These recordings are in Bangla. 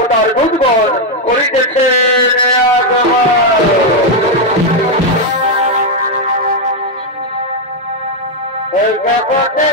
ওটার দুধগণ করিতেছে এই জগতে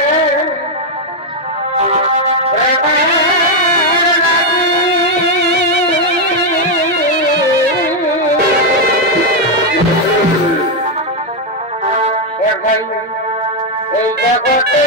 এই জগতে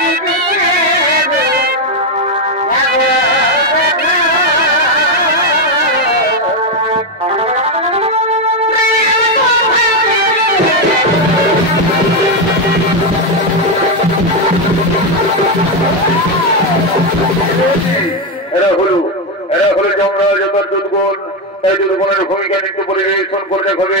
এরা হলো যমরাজ তার দুর্গুণ তাই দুর্গুণের ভূমিকা নিত্য পরিবেশন করতে হবে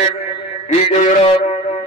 বিজয়রাম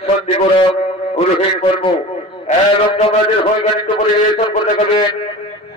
সন্দীপরাম উলুহীন কর্ম এবং যমরাজের ভূমিকা নিত্য পরিবেশন করতে হবে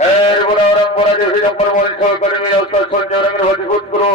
হ্যাঁ বলারাম পরাজয় সহকর্মী অস্তাদ সঞ্জয় রঙের ভূত করো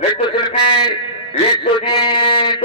নৃত্যশিল্পী বিশ্বজিৎ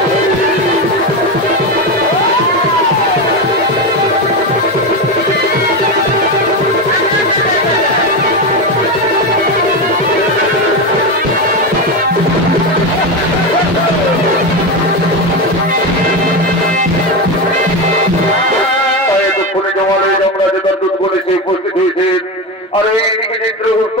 আর এইদিকে চিত্রগুপ্ত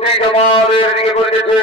সেই জামালের দিকে করেছে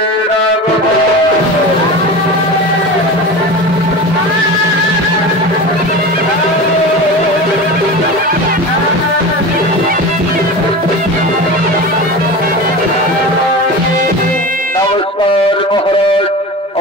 নমস্কার মহারাজ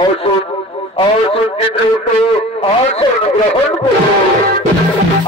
আসুন আসুন চিত্রগুপ্ত আসুন গ্রহণ করুন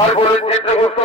আর বলুন চিত্রগুপ্ত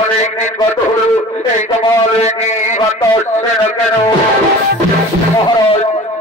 অনেকদিন গত হলো এই জামালের কি বার্তা আসছে না কেন মহারাজ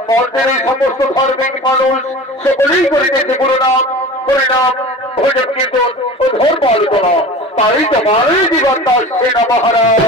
মর্তের এই সমস্ত ধার্মিক মানুষ সকলেই করিতেছে গুরুনাম হরিনাম ভজন কীর্তন ও ধর্ম আলোচনা তাই জামালের কি বার্তা আসছে না মহারাজ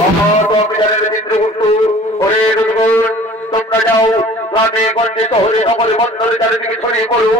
আমার তো আপনি জানেন চিত্রগুপ্ত হরে রুদ্রগণ তোমরা যাও গ্রামে গঞ্জে শহরে নগরে বন্দরে চারিদিকে ছড়িয়ে পড়ো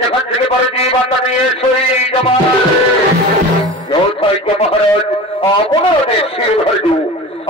যেখান থেকে পারে যে বার্তা নিয়ে সই জামাল মহারাজ আপনার শিরোধার্য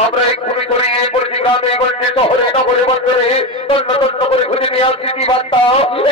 আমরা এক্ষুনি ছড়িয়ে পড়েছি গ্রামে গঞ্জে শহরে নগরে বন্দরে তন্ন তন্ন করে খুঁজে নিয়ে আসছি কি বার্তা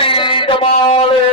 এই জামালে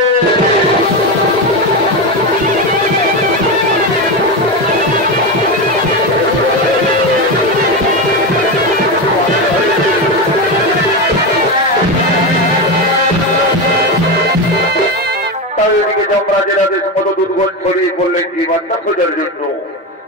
এদিকে যমরাজের আদেশ মতো দুর্গণ ছড়িয়ে পড়লেন কি বার্তা খোঁজার জন্য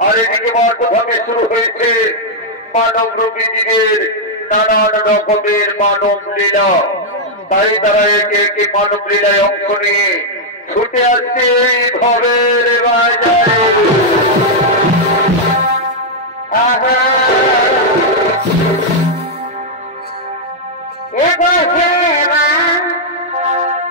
আর এদিকে বার্তাভাবে শুরু হয়েছে মানব রোগীদের নানান রকমের মানব লীলা তাই তারা একে একে মানব লীলায় অংশ নিয়ে ছুটে আসছে এই ঘরের বাজারে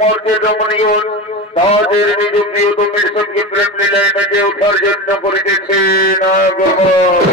মর্তের রমণীগণ তাদের নিজ প্রিয়তমের সঙ্গে প্রেম লীলায় মেতে ওঠার জন্য করিতেছেন আগমন।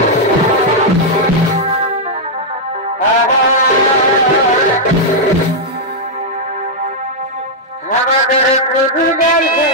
আমাদের শুধু দেখে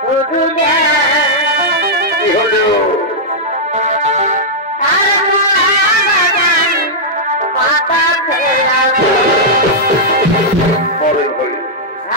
শুধু কি হলো বলেন ভাই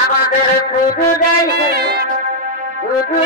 আমাদের শুধু দেখে শুধু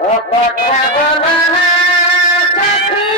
ও কথা বলো না সাথী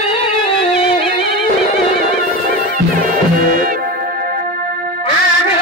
আমি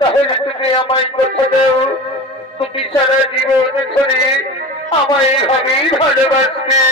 তাহলে তুমি আমায় কথা দাও তুমি সারা জীবন ধরে আমায় এভাবেই ভালোবাসবে।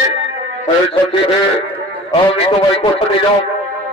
আমি তোমায় কথা দিলাম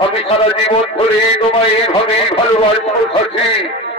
আমি সারা জীবন ধরে তোমায় এভাবেই ভালোবাসবো সাথী,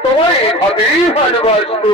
তোমায় এভাবেই ভালোবাসবো।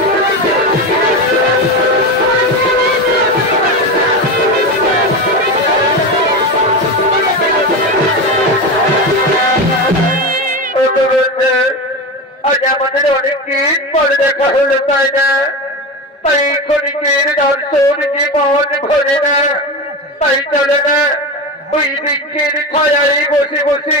ওই বৃক্ষের ছায়ায় বসে বসে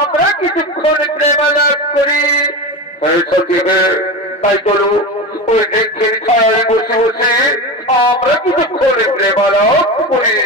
আমরা কিছুক্ষণ প্রেমালাপ করি। তাই চলো ওই বৃক্ষের ছায়ায় বসে বসে আমরা কিছুক্ষণ প্রেমালাপ করি।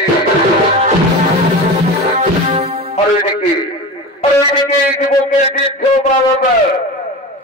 আর ওইদিকে যুবকের বৃদ্ধ মা বাবা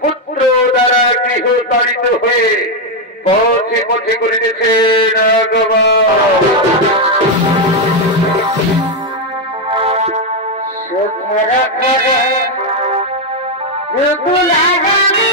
পুত্র দ্বারা গৃহ তাড়িত হয়ে পথে পথে করিতেছেন আগমন। সুখের ঘরে রুকুলা জানি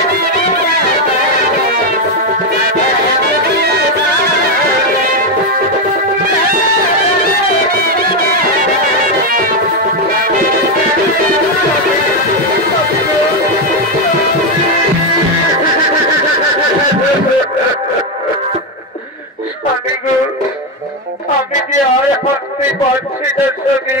আমি যে আর হাঁটতে পারছি না সঙ্গে,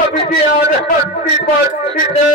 আমি যে আর হাঁটতে পারছি না।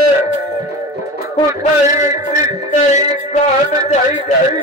কোথায় তৃষ্ণায় প্রাণ যাই যাই,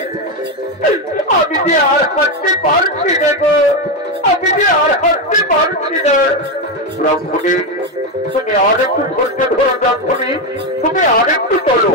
আমি যে আর হাঁটতে পারছি না গো, আমি যে আর হাঁটতে পারছি না। ব্রাহ্মণী তুমি আর একটু ধৈর্য ধরো, ব্রাহ্মণী তুমি আর একটু চলো।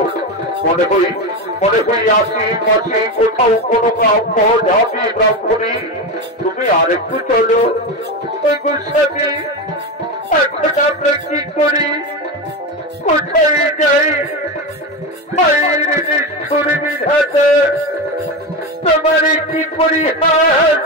মনে হই আসি পাশে কোথাও কোনো কাউ পাওয়া যাবে। ব্রাহ্মণী তুমি আর একটু চলো। ওই গোস্বামী এখন আমরা কি করি, কোথায় যাই? ভাইয়ের নিষ্ঠুর বিধাতা, তোমার কি পরিহাস,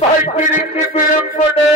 ভাইয়ের কি বিড়ম্বনা।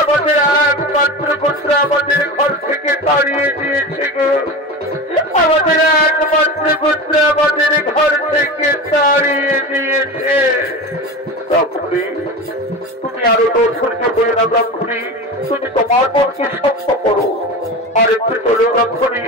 আমাদের একমাত্র পুত্র আমাদের ঘর থেকে তাড়িয়ে দিয়েছে গো, আমাদের একমাত্র পুত্র আমাদের ঘর থেকে তাড়িয়ে দিয়েছে। ব্রাহ্মণী তুমি আরো ধৈর্য করে না। ব্রাহ্মণী তুমি তোমার মনকে শক্ত করো, আর একটু চলো। ব্রাহ্মণী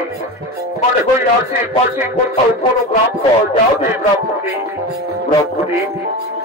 মনে হই আশেপাশে কোথাও কোনো গ্রাম পাওয়া যাবে। ব্রাহ্মণী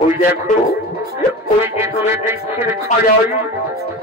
ওই দেখো, ওই যে দুই বৃক্ষের ছায়ায়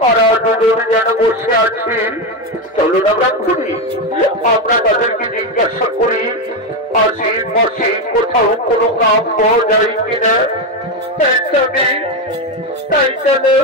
তারা দুজন যেন বসে আছে। চলো না ব্রাহ্মণী আমরা তাদেরকে জিজ্ঞাসা করি আশেপাশে কোথাও কোনো গ্রাম পাওয়া যায় কিনা। তাই চলো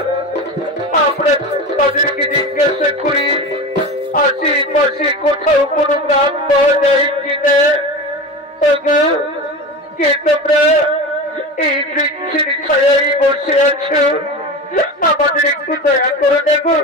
আমরা তাদেরকে জিজ্ঞাসা করি আশেপাশে কোথাও কোনো গ্রাম পাওয়া যায় কিনা। কে তোমরা এই বৃক্ষের ছায়ায় বসে আছো, আমাদের একটু দয়া করে দেখো।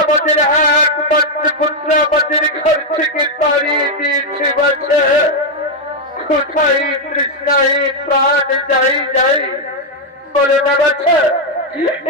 আমাদের একমাত্র পুত্র আমাদের ঘর থেকে তাড়িয়ে দিয়েছে বাচ্চা। কোথায় তৃষ্ণায় প্রাণ যাই যাই, বলো না বাচ্চা।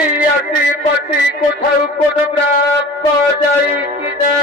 এই আশেপাশে কোথাও কোনো গ্রাম পাওয়া যায় কিনা।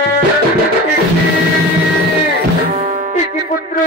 পুত্র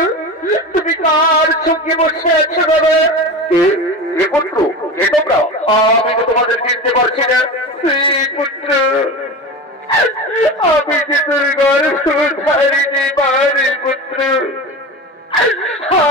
তুমি কার সঙ্গে বসে আছো বাবা? পুত্র তোমরা, আমি তো তোমাদের চিনতে পারছি না। পুত্র আমি যে তোর গর্ভধারিণী মারি পুত্র,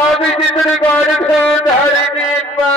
আমি যে তোর গর্ভধারিণী মা।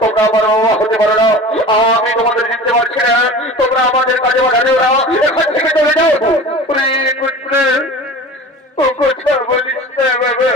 তোমরা আমার হতে পারো না, আমি তোমাদের চিনতে পারছি না। তোমরা আমাদের কাজে বাড়ানো না, এখান থেকে চলে যাও। পুত্র ও কথা বলিস না বাবা,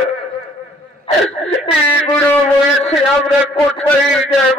এই বুড়ো বয়সে আমরা কোথায় যাব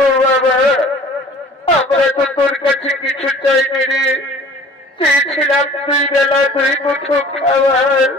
চেয়েছিলাম 2 বেলা 2 মুঠো খাবার,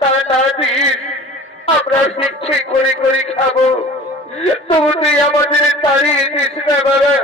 তা না দিস আমরা ভিক্ষে করে করে খাবো। তবু তুই আমাদের তাড়িয়ে দিস না বাবা,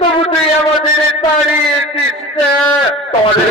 তবু তুই আমাদের তাড়িয়ে দিস না। তোমাদের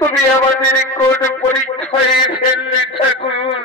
তুমি আমাদের কোন পরীক্ষায় ফেললে ঠাকুর,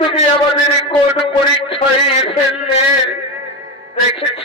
তুমি আমাদের কোন পরীক্ষায় ফেললে? দেখেছ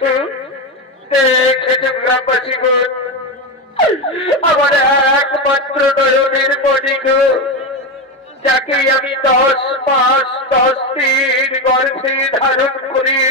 দেখেছ গ্রামবাসীগণ, আমার একমাত্র নয়নের মণিগ, যাকে আমি 10 মাস 10 দিন গর্ভে ধারণ করি,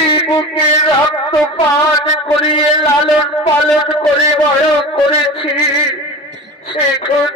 এই বুকে রক্ত পান করিয়ে লালন পালন করে বড় করেছি, সেখন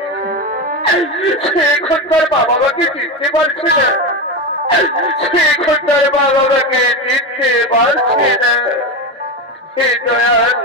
তার বাবা মাকে চিনতে পারছে না, সেখন তার বাবা মাকে চিনতে পারছে না। হে দয়াল,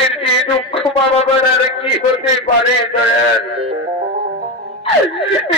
এর যে দুঃখ বাবা মার কি হতে পারে দয়াল?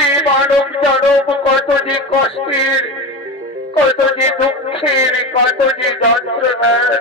এই মানব জনম কত যে কষ্টের, কত যে দুঃখের, কত যে যন্ত্রণার,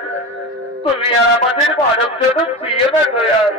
তুমি আর আমাদের মানব জনম দিও না দয়াল,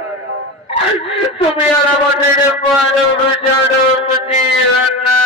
তুমি আর আমাদের মানব জনম দিও না।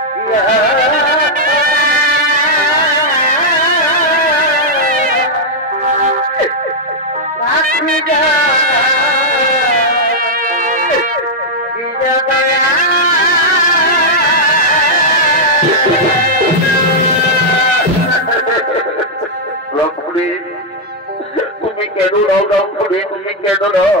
তুমি কেন নাও রংপুরে, তুমি কেন নাও?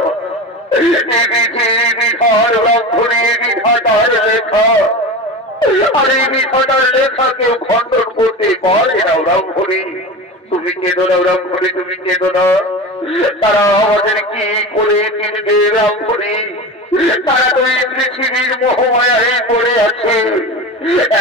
বিধাতার লেখা, আর এই বিধাতার লেখা কেউ খণ্ডন করতে পারে না রংপুরি। তুমি কেন নাও রংপুরি, তুমি কেন না? তারা আমাদের কি করে চিনবে রংপুরি? তারা তো এই পৃথিবীর মোহমায়ায় পড়ে আছে।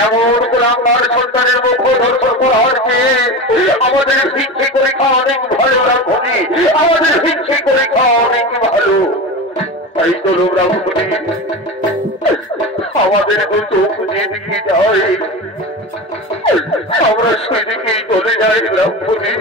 এমন গোলাঙ্গার সন্তানের মুখ দর্শন করা হচ্ছে, আমাদের ভিক্ষে করে খাওয়া অনেক ভালো রাখনি, আমাদের ভিক্ষে করে খাওয়া অনেক ভালো। তাই তো লোক রাখনি, আমাদের চোখ যেদিকে যায় আমরা সেদিকেই চলে যাই রাখনি,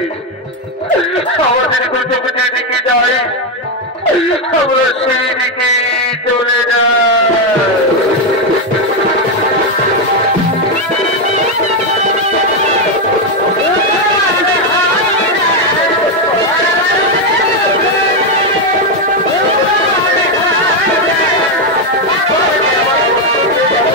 আমাদের চোখ যেদিকে যায় আমরা সেই দিকে চলে যাই।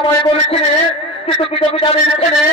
আমায় বলেছিলে যে তুমি জমিদারের ছেলে,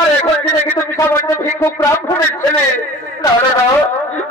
আর এখন যে দেখি তুমি সামান্য ভিক্ষুক ব্রাহ্মণের ছেলে। না না না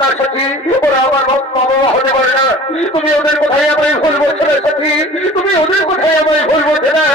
না সখী, ওরা আমার বাবা মা হতে পারে না। তুমি ওদের কোথায় আমায় ভুল বলছো না সখী, তুমি ওদের কোথায় আমায় ভুল বলছো না।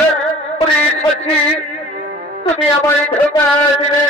সখী, তুমি আমায় ধোঁকা দিলে।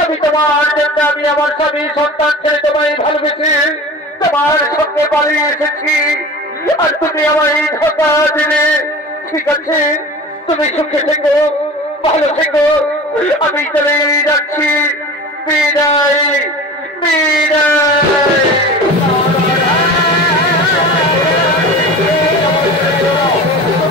আমি তোমার জন্য, আমি আমার স্বামী সন্তান ছেড়ে তোমায় ভালোবেসে তোমার সঙ্গে পালিয়ে এসেছি, আর তুমি আমায় ধোঁকা দিলে। ঠিক আছে, তুমি সুখে থেকো, ভালো থেকো, আমি চলে যাচ্ছি। বিদায় বিদায়।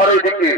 আর ওইদিকে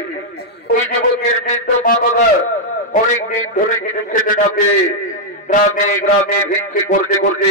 ওই যুবকের বৃদ্ধ মা বাবা অনেকদিন ধরে কিছু খেতে ডাকে, গ্রামে গ্রামে ভিক্ষে করতে করতে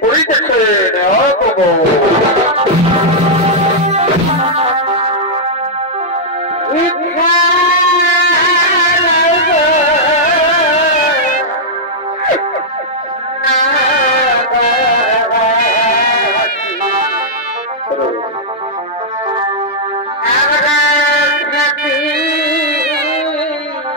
করিতেছেন আগমন।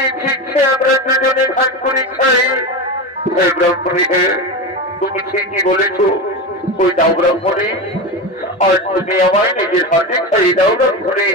এই ভিক্ষে আমরা দুজনে ভাগ করে খাই। হে ব্রাহ্মণী, হে তুমি ঠিকই বলেছ। ওই দাও ব্রাহ্মণী, আজ তুমি আমায় নিজের হাতে খাইয়ে দাও ব্রাহ্মণী,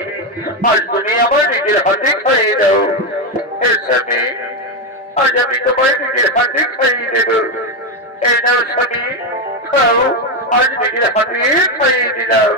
আজ তুমি আমায় নিজের হাতে খাইয়ে দাও। হে স্বামী, আজ আমি তোমায় নিজের হাতে খাইয়ে দেব। এই নাও স্বামী, খাও, আজ নিজের হাতে খাইয়ে দিলাম।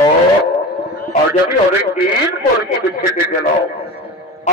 ও আজ আমি অনেকদিন পর কিছু খেতে গেলাম,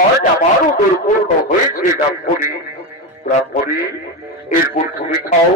আজ আমার উদর পূর্ণ হয়েছে ব্রাহ্মণী। ব্রাহ্মণী, এরপর তুমি খাও,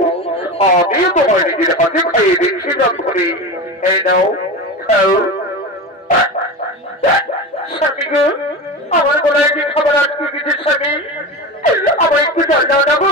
আমি তোমার নিজের হাতে খাইয়ে দিচ্ছি ব্রাহ্মণী। এই নাও, খাও। স্বামী গো, আমার গলায় যে খাবার আটকে গেছে স্বামী, আমার একটু জল দাও না গো,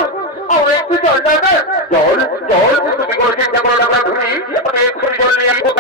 আমার একটু জল দাও না। জল জল তুমি কোনো চিন্তা করো না ব্রাহ্মণী, আমি এক্ষুনি জল নিয়ে আসবো।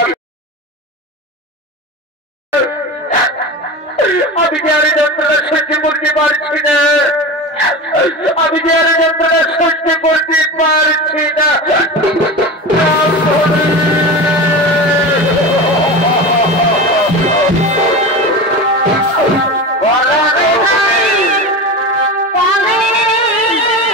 আমি যে আরে যন্ত্রণা সহ্য করতে পারছি না, আমি যে আরে যন্ত্রণা সহ্য করতে পারছি না।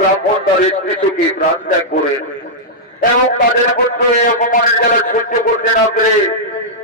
ব্রাহ্মণ তার স্ত্রীকে প্রাণ ত্যাগ করেন এবং তাদের পুত্র এই অপমানের জ্বালা সহ্য করতে না পেরে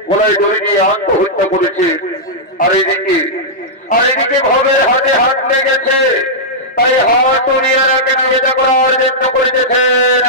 গলায় দড়ি দিয়ে আত্মহত্যা করেছে। আর এদিকে ভবের হাতে হাত লেগেছে, তাই হাত উড়িয়ারাকে নিবেদন করার যত্ন করিতেছেন।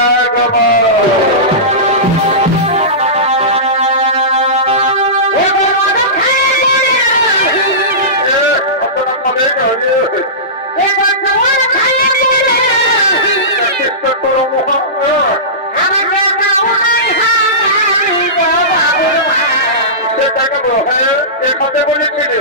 বলেছিল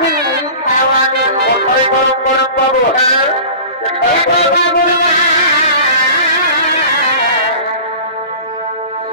যাচ্ছি খাওয়ানো কোথায় গরম গরম পাবো? হ্যাঁ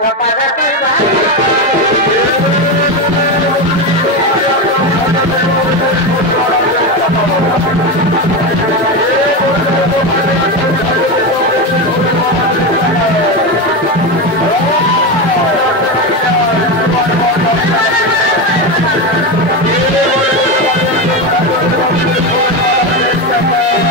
সকালে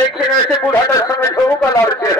এইখানে এসে বুড়াটার সঙ্গে ঝৌকা লড়ছে।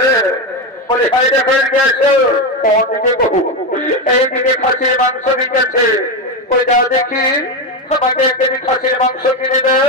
বলে হাইরে হয়ে গেছে ওদিকে বহু, এইদিকে খাসির মাংস বিকেছে। ওই যাও দেখি আমাকে 1 কেজি খাসির মাংস কিনে দাও।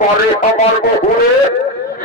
পরে আমার বহুরে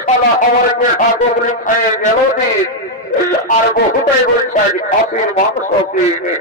সালা আমার হাগবলি খাইয়ে গেল দিন। আর বহুটাই বলছে আজ খাসির মাংস কিনে।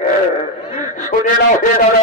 শুনে নাও হে দাদা,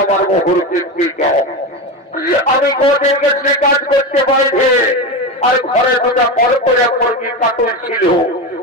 আমার বহুর কি কেমন। আমি কদিন গেছি কাজ করতে বাইরে, আর ঘরে দুটা পরপরে মুরগি কাটল ছিল,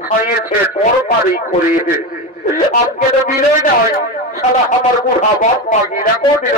খাইয়েছে তরকারি করে। আজকে তো বিলে নয়, সারা আমার বুড়া বাপ মাগিরা কদিন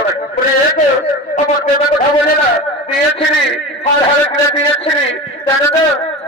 আমার দেবে কথা বলে না দিয়েছিলি, আর হারে কিনে দিয়েছিলি জানো না।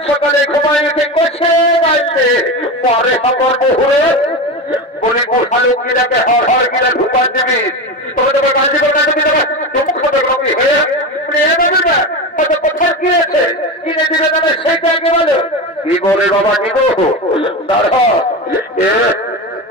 সকালে ঘুমাই উঠে কষে বাড়তে পরে আমার বহুরে বলি বুড়া লোকিরাকে হর কিনা ঢুকান দিবি। তবে তোমার কাজে করে তুমি খবর কবি হয়ে কোথায় কি আছে কিনে দিবে না সেইটা আগে বলো। কি বলে বাবা দিব দাঁড়া,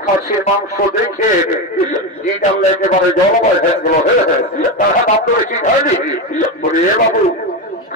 খাসির মাংস দেখে একেবারে জলবায় হয়ে গেল। তারা দাম বেশি হয়নি। বলি এ বাবু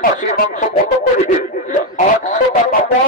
খাসির মাংস কত করে? 800 টাকা।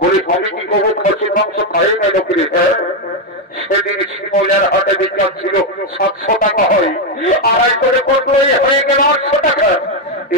বলি আমি কি করবো, খাসির মাংস খাই না লোকের। সেদিন শিমলের হাটে বিক্রি ছিল 700 টাকা হয়, আড়াই করে করলেই হয়ে গেল 800 টাকা।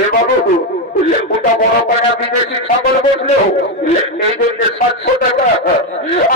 এ বাবু ওটা বড় পায়না বিদেশি ছাগল বসলেও এই জন্য 700 টাকা,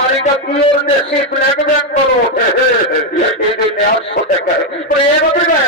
আর এটা পিওর দেশি ব্ল্যাক ব্যাংক বড় এই জন্য 800 টাকা। এভাবে না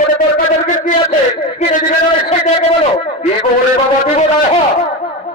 ওটা তরকারি কি আছে কিনে দিবে না সেটাকে বলো। এই বলে বাবা দিব না,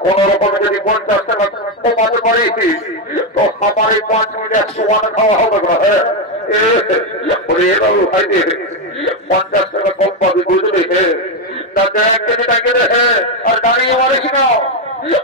কোন রকমে যদি 50 টাকা কমাতে পারি তো আমার এই 5 মিনিট সোয়ান খাওয়া হবে না। বাবু ভাই 50 টাকা কম পাবি বুঝলি। তাতে 1 কেজি টাকা দেখে আর দাঁড়িয়ে মারিস না,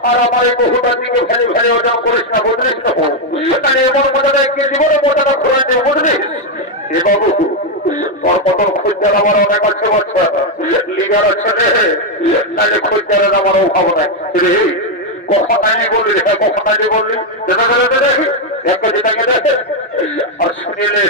আর আমার এই বহুটার দিকে ফেলে ফেলে ওটা করিস না বুঝলিস না। তাহলে এবার মোটাটা 1 কেজি বলে মোটাটা ঘুরে দেবে বুঝলিস। এ বাবু তোর মতন খোঁজার আমার অনেক আছে, বাচ্চা লিগার আছে রে, তাহলে খোঁজারের আমার অভাব নাই রে। কথাটাই বললি, হ্যাঁ কথাটাই বললি। দেখি 1 কেজি টাকা দেখে আর শুনিলে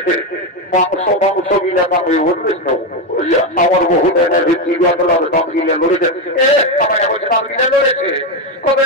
মাংস গিলা পাবে বুঝলিস না। আমার বহু দাম গিলে লড়েছে। দাম গিলে লড়েছে কবে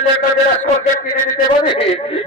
কিনে দিতে বলি,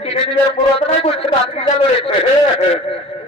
কিনে দিলে পুরাতনাই বলছে দাম গিলা লড়েছে।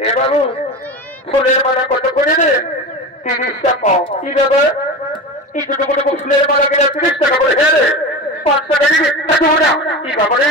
এ বাবু ফুলের মালা কত করে রে? 30 টাকা। কি ব্যাপার একটু ফুলের মালা কিনা 30 টাকা করে? হ্যাঁ রে 5 টাকা দিবি কি ব্যাপারে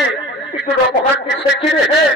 একটু রকম কি শেখি রে। হ্যাঁ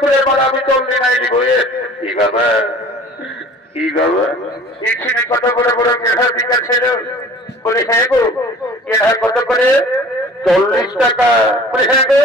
ফুলের মালা আমি চললে নাই নিব। কি ব্যাপার কি ব্যাপার এখানে কত বড় বড় মেঘা বিকা ছিল? বলি হ্যাঁ গো মেঘা কত করে? 40 টাকা। বলি হ্যাঁ গো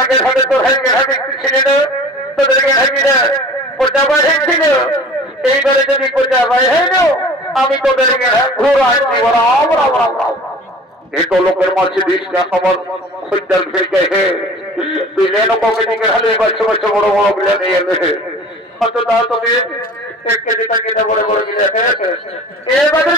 আগের হাতে তো হ্যাঁ মেঘা বিক্রি ছিল না, তোদের মেঘা কিনা কোটা বাড়ে ছিল। এইবারে যদি কোটা বাড়ে আমি তোদের মেঘা ঘুরা দিব। এত লোকের মাঝে দিস না আমার খদ্দার ফেলকে। হে তুই লেনো কবে দিকে খালি বাচ্চা বাচ্চা বড় বড় গিলা নিয়ে এলে হয়তো তা তোকে 1 কেজি টাকা বড় বড় গিলা এবারে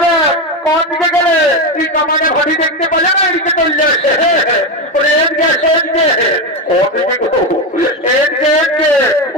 কোন দিকে গেলে তুই কামানে ঘড়ি দেখতে পালে না? এদিকে চললে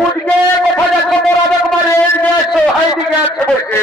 উঠকে কোথা যাচ্ছে মোরা তোমার হাই দিকে আছে বলছে।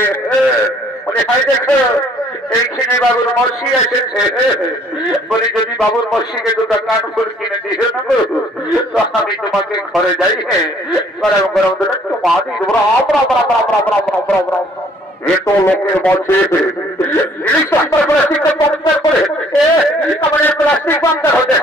বলে হাই দেখো এইখানে বাবুর মর্ষি এসেছে। বলি যদি বাবুর মর্ষিকে 2টা কানফুল কিনে দিও না তো আমি তোমাকে ঘরে যাই। গরম গরম এত লোকের মধ্যে প্লাস্টিক বান্দার হতে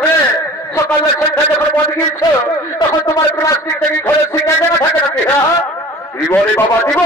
সকালে যখন মদ গিয়েছ তখন তোমার প্লাস্টিক থেকে ঘরে শিখে না থাকে নাকি? হ্যাঁ জীবনে বাবা দিব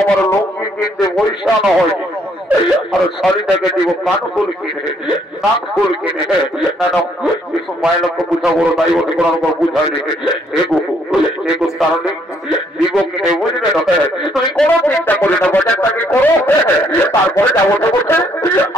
আমার লঙ্গি কিনতে পয়সা না হয় আর শাড়িটাকে দিব কান ফুল কিনে, নাক ফুল কিনে। না না, এসব মায়ের লোককে বুঝা বড় তাই ওকে কোরআন করে বুঝায়নি। একুশ কারণে দিব কিনে, বুঝলে না? তুমি কোনো চিন্তা করে না, বাজারটাকে করো, তারপরে যাবো বসে।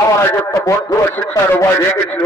আমার আজ একটা বন্ধু শিক্ষার উপায় রেখেছিল,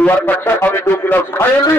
উয়ার কাছে আমি 2 গ্লাস খাইলি,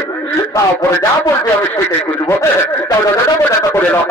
তারপরে যা বলবি আমি সেটাই করবো। তাও দাদা বাজারটা করে দাও।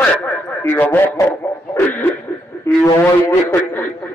কি বাবা,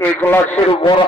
এই ক্লাসের বড়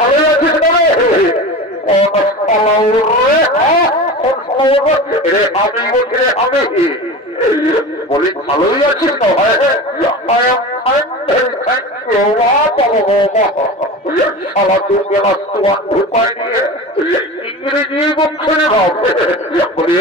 ভালো আছে আমি বলি ভালোই আছিস তো? সারা 2 গ্লাস তোমার ঢুকায় নিয়ে ইংরেজি বলছে বলি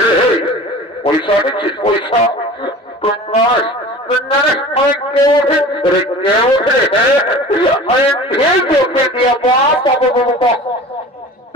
পয়সা দিচ্ছিস? পয়সা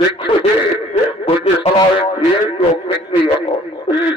দেখছো বলছে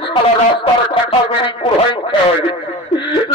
সারা রাস্তার কাঠা বেরিয়ে কুড়াই খায়,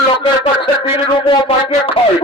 লোকের কাছে দিন রুমো মাইকে খায়।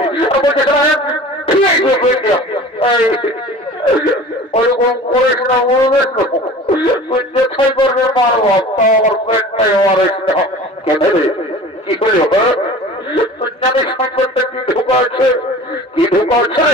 বলছে ওরকম করিস না, তুই যেথায় করবে মারব, আমার পেটটাই মারিস না। কেন রে, কি করে তুই জানিস সম্পর্কে কি ঢুকা আছে? কি ঢুকা আছে?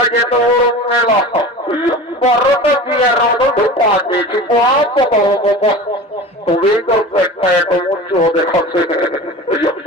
আগে তো ওরম মেলা 12টা বিয়ার ঢুকা দিয়েছি। তুমি তোর পেটটা এত উঁচু দেখাচ্ছে,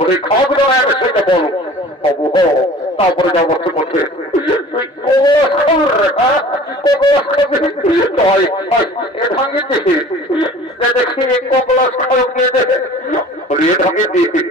ওই খাওয়া আগে সেটা বলো। তারপরে যাবো মধ্যে তুই ভাঙিয়ে দিবি, দেখি কগলাস খাওয়া দিয়ে দেবে ভাঙিয়ে দিবি।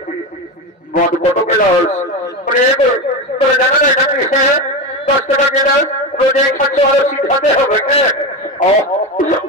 মদ কত গেলাস? তোরা জানা না এটা 10 টাকা গেলাস, রোজ এই খাচ্ছ, আরো সিদ্ধান্তে হবে।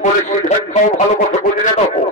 বলে সিদ্ধান্ত ভালো কথা বুঝি না, তখন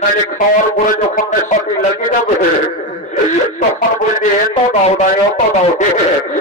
তাহলে খাওয়ার পরে যখন সঠিক লাগিয়ে যাবে তখন বলবে এত দাও নাই, অত দাও,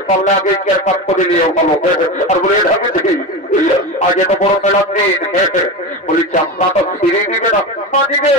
তাহলে আগে কেয়ার কাট করে নিয়ে ভালো। আর বলে ঢাকে দিই আগে তো বড় মেলার দিন, বলি চাপনা তো ফিরিয়ে দিবে না? দিবে।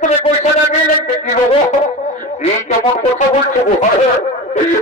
তুমি পয়সা লাগিয়ে লাগবে কি বাবু? এই কেমন কথা বলছো?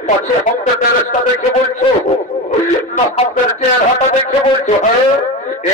পাশে আমাদের টেরেসটা দেখে বলছো না আমাদের চেয়ার হাটা দেখে বলছো?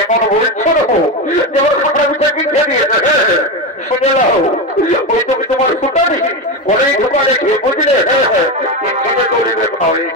এমন বলছো না যেমন খাটা পিঠা কিনে দিয়েছে। শুনে নাও, ওই তুমি তোমার ফুটানি অনেক ঢোকা রেখে, বুঝলে? ইঞ্জিনে দৌড়িবে খাওয়াই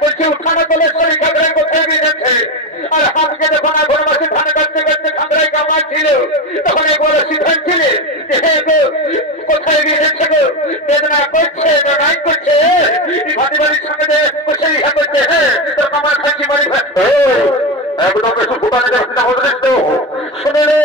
বলছে উঠানো তোলে শরীর খাগড়াই কোথায় গিয়েছে। আর হাতকে যখন আঘর মাসে ধান কাটতে কাটতে খাগড়াই কামার ছিল, তখন একবার সিদ্ধান্ত ছিল কোথায় গিয়েছে গো, বেদনা করছে, বেদনাই করছে, ভাতি বাড়ির সঙ্গে বসে ইহা করছে। তোর কামার খাচ্ছি বাড়ি একদম বেশি ফুটানি যাচ্ছে না। শুনে রে,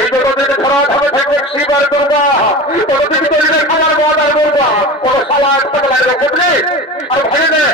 এই জগতে ধরা ধরে থাকবে শিব আর দুর্গা, কোনদিন তৈরি খাবার বাদ আর দুর্গা, কোন সালা একটা লাগবে বুঝলি? আর ভাই রে,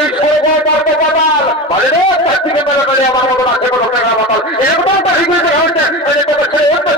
এই স্বর্গ মার্গ বাদাল ভাই রে, তার থেকে মেলা করে আমার মতন আছে কোনো টাকা বাদাল একদম পাখি করে হচ্ছে।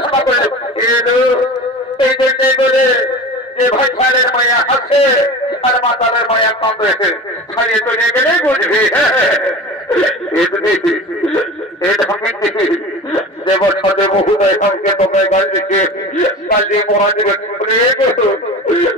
সভা করে এই জন্যই বলে যে ভাই ছাড়ের মায়া আছে আর মাতালের মায়া কাঁদে, ছাড়িয়ে তৈরি গেলেই বুঝবি।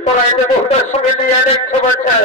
তোরা এতে বহুটার সঙ্গে নিয়ে দেখছো বাচ্চা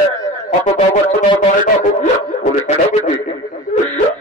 অত বছর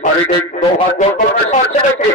আর এটা জল কলমে সারছে নাকি?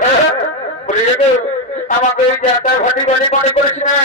আমাকে ওই জায়গায় ভাটি বাড়ি মনে করেছি না,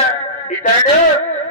এটাই না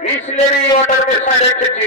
মিশনারি ওয়াটার মেশাই রেখেছি।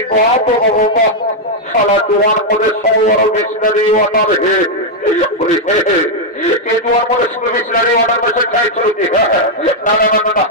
সালা তোমার মধ্যে সব বড় মিশনারি ওয়াটার হে তোমার মধ্যে শুধু মিশনারি ওয়াটার মেশাই খাইছিল কি? না না না না,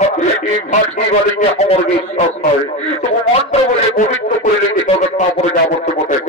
এই ভাটি বাড়িকে আমার বিশ্বাস নয়। তুমি মন্ত্র বলে পবিত্র করে রেখে তবে তারপরে যাবো তোমাদের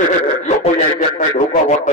ওই একটাই ঢোকা বন্ধ।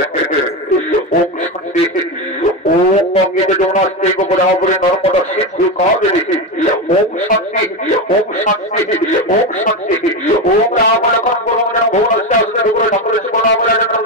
ওম শান্তি, ওম অঙ্গিতে যখন আসতে করে আমার নরম ओम शांति ओम राम लखन गुरु भुवन शास्त्र गुरु नंबर से बोला बोला जब हम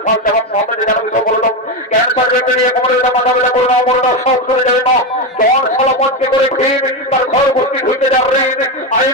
सामने जाना सब बोल दो कैंसर के लिए कोमल का माता बेटा बोलना बोलना सब कर जाए ना कौन सलामत के करे भीम पर घर बुद्धि ढूंढते जा रही आई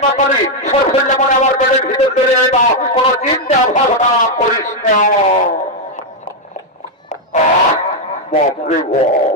मां काली सब से जमाना हमारे पेट भीतर चले आएगा कोनो चिंता भावना करिस ना बाप रे बाप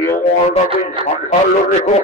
ये मोरदा भी झांझालो देखो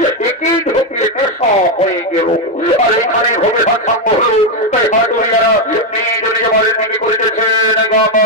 एक ही ढोके में साफ हो गेलो अरे खाली भोगे हाथ संभलो তাই হাত হইয়ারা নিজ নিজ বাড়ি থেকে করিতেছেন গামা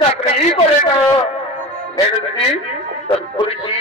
চাকরি করে না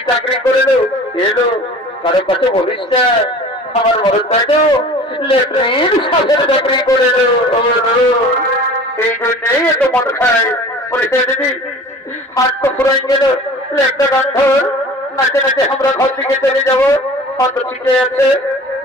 চাকরি করে লো এলো কারো কাছে বলিস না আমার মরদ তাই তো লেট্রিন সাথে চাকরি করে লো এই জন্যই এত মন খায় বলেছে দিদি হাত তো ফুরাই গেল একটা গান ধর নাচে নাচে আমরা ঘর থেকে চলে যাবো অত ঠিকই আছে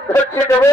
ধরছে যাবো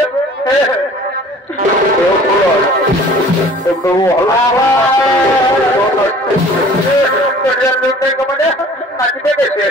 নাচবে গেছে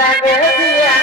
লাগে দিয়া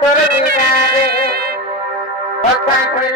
করবি না রে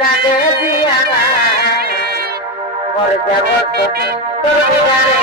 লাগে দিয়া মর যাব করবি না রে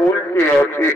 উল্টে আছে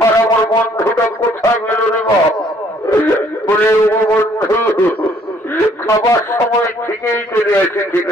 আর আমার বন্ধুটা কোথায় গেল রে বাপ বলে বন্ধু খাবার সময় ঠিকই চলে এসেছিল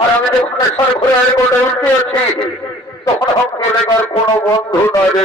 আর আমি যখন সার ঘুরে আড়িকোলটা উল্টে আছি তখন আমাকে এলাকার কোনো বন্ধু না রে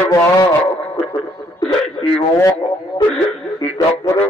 বাপ করে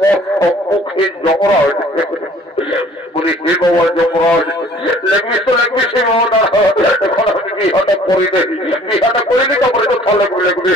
বাপ সম্মুখে যমরাজ বলি হে বাবা যমরাজ লাগবি তো লাগবি সে বাবা এখন আমি বিহাটা করি দেই বিহাটা করিনি তারপরে তো ফল লাগবে লাগবে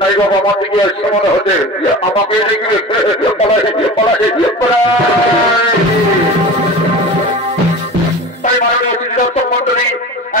নাই বাবা আমার দিকে আসছে মনে হতে আমাকে লিখবে তাই মাননীয় দর্শক মন্ডলী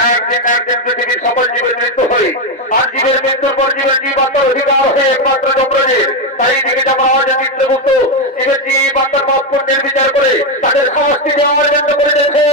একদিন একদিন পৃথিবীর সকল জীবের মৃত্যু হয় আর জীবের মৃত্যুর পর জীবের জীবাত্মার অধিকার হয় একমাত্র যমরাজের তাই দিকে যমরাজ মিত্রগুপ্ত জীবের জীবাত্মার পাপ পুণ্যের বিচার করে তাদের সমষ্টি দেওয়ার জন্য করে দিয়েছে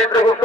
চিত্রগুপ্ত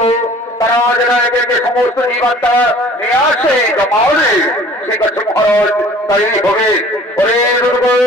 তারা যারা একে একে সমস্ত জীবাত্মা নিয়ে আসে জমালে ঠিক আছে মহারাজ তাই হবে। ওরে দুর্বল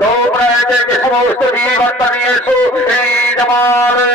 তোমরা একে একে সমস্ত জীবাত্মা নিয়ে এসো এই জমালে।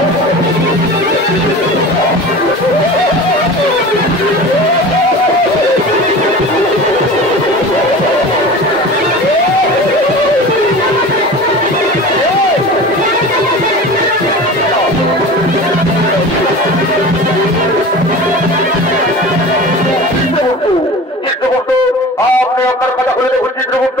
আপনি আপনার কথা বলে দেখুন চিত্রগুপ্ত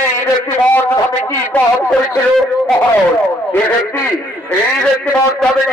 এই ব্যক্তি মত আমি কি পাপ করেছিল মহারাজ। এই ব্যক্তি মত তাদের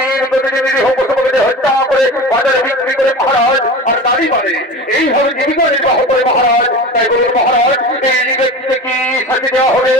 পশুপক্ষীকে হত্যা করে বাজারে বিক্রি করে মহারাজ আর দাবি করে এইভাবে জীবিকা নির্বাহ করে মহারাজ। তাই বলুন মহারাজ এই ব্যক্তিকে কি শাস্তি দেওয়া হবে?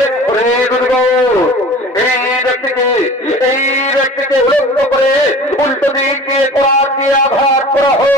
এই ব্যক্তিকে উলঙ্গ করে উল্টো দিক দিয়ে কোরআন দিয়ে আঘাত করা হোক।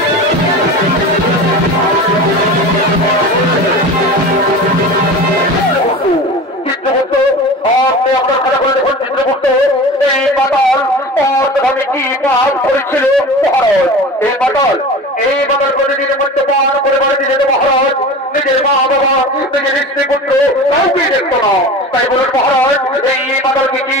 এই বাতাল প্রতিদিনের মধ্যে পান করে বাড়িতে যেত মহারাজ। নিজের মা বাবা নিজের স্ত্রী পুত্র কাউকে দেখত না। তাই বলুন মহারাজ এই বাতালকে কি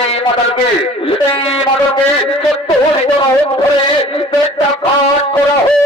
এই মাতালকে সত্য হরিত ধরে পেটটা ঘাট করা হোক।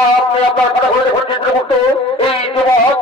আপনি আপনার কথা বলে দেখুন চিত্রগুপ্ত এই যুবক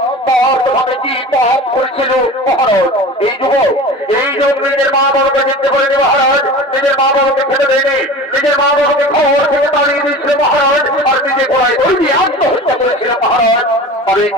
ভাবে কি পাপ করেছিল মহারাজ। এই যুবক নিজের মা বাবাকে চিন্তা করেনি মহারাজ। নিজের মা বাবাকে খেতে দেয়নি। নিজের মা বাবাকে খবর থেকে তাড়িয়ে দিয়েছিল মহারাজ। আর নিজে ঘোড়ায় ওই আত্মহত্যা করেছিল মহারাজ। আর এই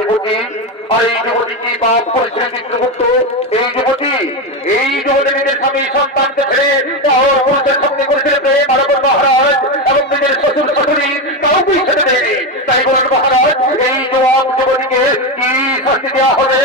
যুবতী কি পাপ করেছিল চিত্রগুপ্ত? এই যুবতী নিজের স্বামী সন্তানকে ছেড়ে পুরুষের সঙ্গে করেছিল প্রেম আরোপণ মহারাজ এবং নিজের শ্বশুর শাশুড়ি কাউকেই ছেড়ে দেয়নি। তাই বলেন মহারাজ এই যুবতীকে কি শাস্তি দেওয়া হবে?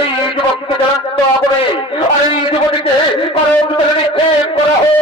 এই যুবককে জানান্ত করে আর এই যুবতীকে কারণ নিক্ষেপ করা হোক।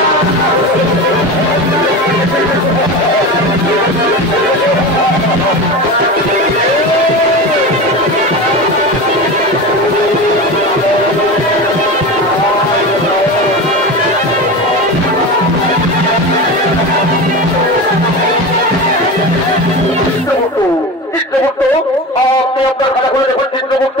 আপনি আপনার কথা বলে দেখুন চিত্রগুপ্ত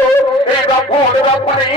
এই ব্রাহ্মণী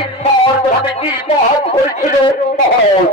প্রথমে কি পাপ করেছিল মহারাজ।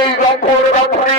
এই ব্রাহ্মণী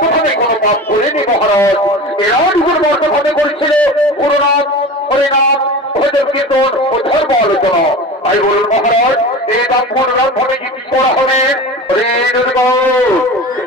প্রথমে কোনো পাপ করেনি মহারাজ। এরা দুপুর প্রথমে করেছিল গুরুনাম হরিনাম ভজন কীর্তন ও ধর্ম আলোচনা। তাই বলুন মহারাজ এই ব্রাহ্মণী কি করা হবে?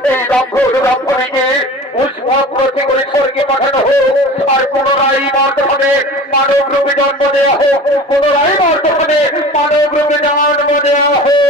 এই ব্রাহ্মণীকে পুষ্পি করে স্বর্গে পাঠানো হোক আর পুনরায় বর্তমানে মানব রূপে জন্ম দেওয়া হোক। পুনরায় বর্তমানে মানব রূপে জন্ম দেওয়া হোক।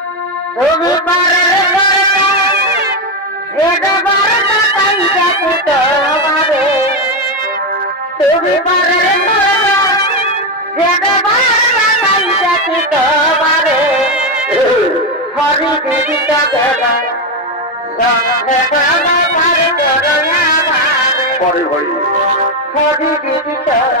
হরি দেবী পরের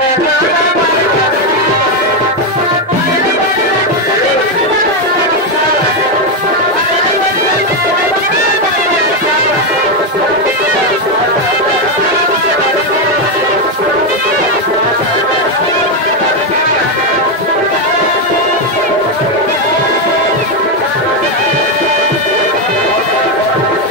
হরি হরি দেবী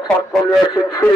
সংসার চলে এসেছি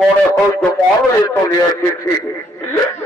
মনে হয়তো মনে চলে এসেছি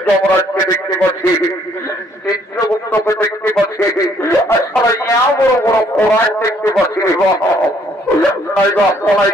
যমরাজকে দেখতে পাচ্ছি চিত্রগুপ্তকে দেখতে পাচ্ছি আর সারা ইয়া বড় বড় কোরআন দেখতে পাচ্ছি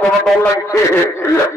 কোনো দল লাগছে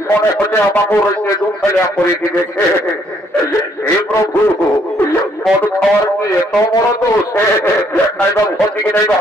মনে হচ্ছে আমাকে রয়েছে দুঃখালিয়া করে দিয়েছে হে প্রভু মদ খাওয়ার কি এত বড় দোষ নাইবা ভর্তি কি নাইবা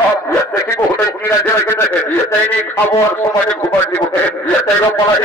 দেখি বহুটা কিনা রেখে তাই নিয়ে খাবো আর সমাজে ঘুমার দিব তাইবা পড়াই